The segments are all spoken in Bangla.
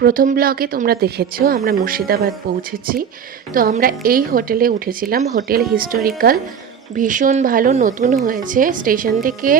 প্রথম ব্লগে তোমরা দেখেছো আমরা মুর্শিদাবাদ পৌঁছেছি। তো আমরা এই হোটেলে উঠেছিলাম, হোটেল হিস্টোরিক্যাল। ভীষণ ভালো, নতুন হয়েছে। স্টেশন থেকে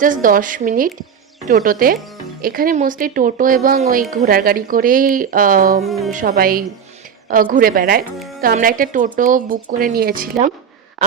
জাস্ট 10 মিনিট টোটোতে। এখানে মোস্টলি টোটো এবং ওই ঘোড়ার গাড়ি করেই সবাই ঘুরে বেড়ায়। তো আমরা একটা টোটো বুক করে নিয়েছিলাম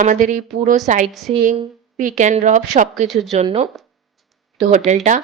আমাদের এই পুরো sightseeing, pick and drop সব কিছুর জন্য। তো হোটেলটা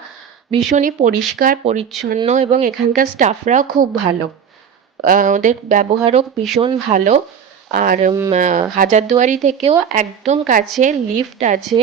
ভীষণই পরিষ্কার পরিচ্ছন্ন এবং এখানকার স্টাফরাও খুব ভালো। ওদের ব্যবহারও ভীষণ ভালো। আর হাজারদুয়ারি থেকেও একদম কাছে লিফট আছে,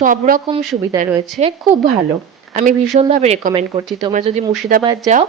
সব রকম সুবিধা রয়েছে, খুব ভালো। আমি ভীষণভাবে রেকমেন্ড করছি, তোমরা যদি মুর্শিদাবাদ যাও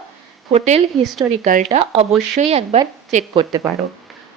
হোটেল হিস্টোরিক্যালটা অবশ্যই একবার চেক করতে পারো।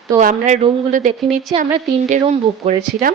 তো আমরা রুমগুলো দেখে নিচ্ছি। আমরা 3টে রুম বুক করেছিলাম।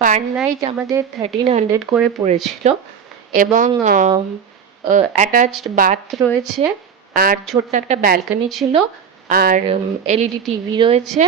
পার নাইট আমাদের 1300 করে পড়েছিল এবং অ্যাটাচড বাথ রয়েছে, আর ছোট্ট একটা ব্যালকনি ছিল, আর এলইডি টিভি রয়েছে,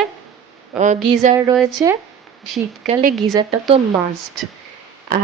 গিজার রয়েছে। শীতকালে গিজারটা তো মাস্ট।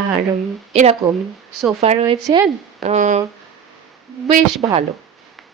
আর এরকম সোফা রয়েছে, বেশ ভালো।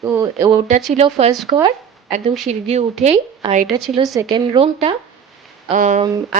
তো ওটা ছিল ফার্স্ট ঘর, একদম সিঁড়ি দিয়ে উঠেই। আর এটা ছিল সেকেন্ড রুমটা।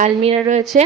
আলমিরা রয়েছে।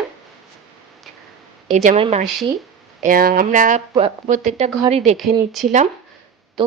এই যে আমার মাসি। আমরা প্রত্যেকটা ঘরই দেখে নিচ্ছিলাম। তো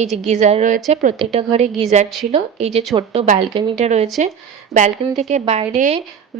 এই যে গিজার রয়েছে, প্রত্যেকটা ঘরে গিজার ছিল। এই যে ছোট্ট ব্যালকনিটা রয়েছে, ব্যালকনি থেকে বাইরে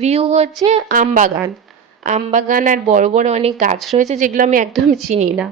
ভিউ হচ্ছে আমবাগান। আমবাগান আর বড় বড় অনেক গাছ রয়েছে যেগুলো আমি একদম চিনি না।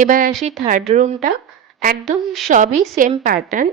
এবার আসি থার্ড রুমটা। একদম সবই সেম প্যাটার্ন।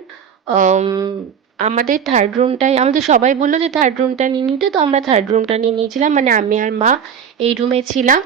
আমাদের থার্ড রুমটাই, আমাদের সবাই বললো যে থার্ড রুমটা নিয়ে নিতে, তো আমরা থার্ড রুমটা নিয়ে নিয়েছিলাম। মানে আমি আর মা এই রুমে ছিলাম।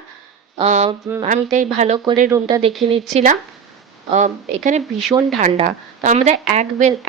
আমি তাই ভালো করে রুমটা দেখে নিচ্ছিলাম। এখানে ভীষণ ঠান্ডা। তো আমাদের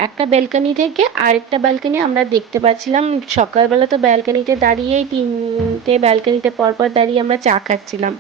একটা ব্যালকনি থেকে আরেকটা ব্যালকনি আমরা দেখতে পাচ্ছিলাম। সকালবেলা তো ব্যালকনিতে দাঁড়িয়েই 3টে ব্যালকনিতে পরপর দাঁড়িয়ে আমরা চা খাচ্ছিলাম।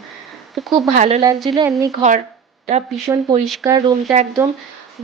তো খুব ভালো লাগছিলো। এমনি ঘরটা ভীষণ পরিষ্কার, রুমটা একদম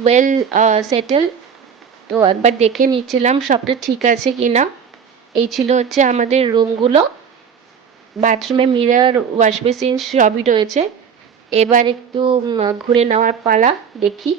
ওয়েল সেটেল। তো একবার দেখে নিচ্ছিলাম সবটা ঠিক আছে কি না। এই ছিল হচ্ছে আমাদের রুমগুলো। বাথরুমে মিরর, ওয়াশ বেসিন সবই রয়েছে। এবার একটু ঘুরে নেওয়ার পালা, দেখি।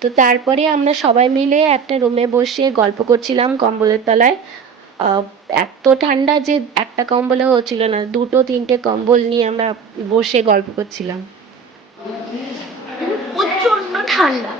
তো তারপরে আমরা সবাই মিলে একটা রুমে বসে গল্প করছিলাম কম্বলের তলায়। এত ঠান্ডা যে একটা কম্বলে হচ্ছিল না, 2-3টে কম্বল নিয়ে আমরা বসে গল্প করছিলাম। প্রচন্ড ঠান্ডা,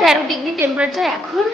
13 ডিগ্রি টেম্পারেচার এখন।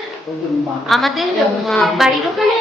আমাদের বাড়ির ওখানে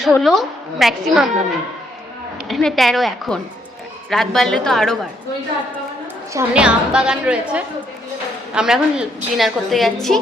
16 ম্যাক্সিমাম, এখানে 13 এখন। রাত বাড়লে তো আরো বাড়ে। সামনে আম বাগান রয়েছে। আমরা এখন ডিনার করতে যাচ্ছি।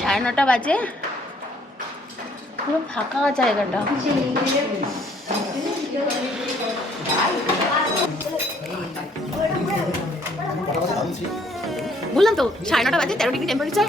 9:30 বাজে, পুরো ফাঁকা জায়গাটা। বললাম তো 9:30 বাজে, 13 ডিগ্রি টেম্পারেচার।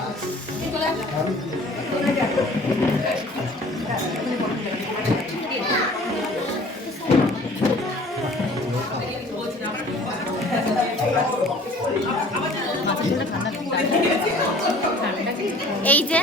এই যে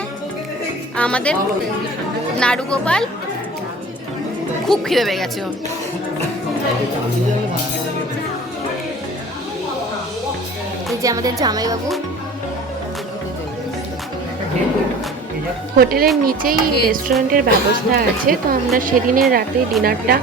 আমাদের নাড়ু গোপাল, খুব খিদে পেয়ে গেছে। এই যে আমাদের জামাইবাবু। হোটেলের নিচেই রেস্টুরেন্টের ব্যবস্থা আছে। তো আমরা সেদিনের রাতে ডিনারটা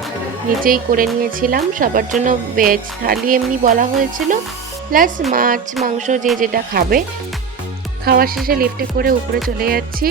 নিচেই করে নিয়েছিলাম। সবার জন্য ভেজ থালি এমনি বলা হয়েছিল, প্লাস মাছ মাংস যে যেটা খাবে। খাওয়া শেষে লিফটে করে উপরে চলে যাচ্ছি।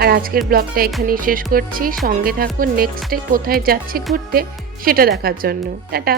আর আজকের ব্লগটা এখানেই শেষ করছি। সঙ্গে থাকুন, নেক্সটে কোথায় যাচ্ছি ঘুরতে সেটা দেখার জন্য। টাটা।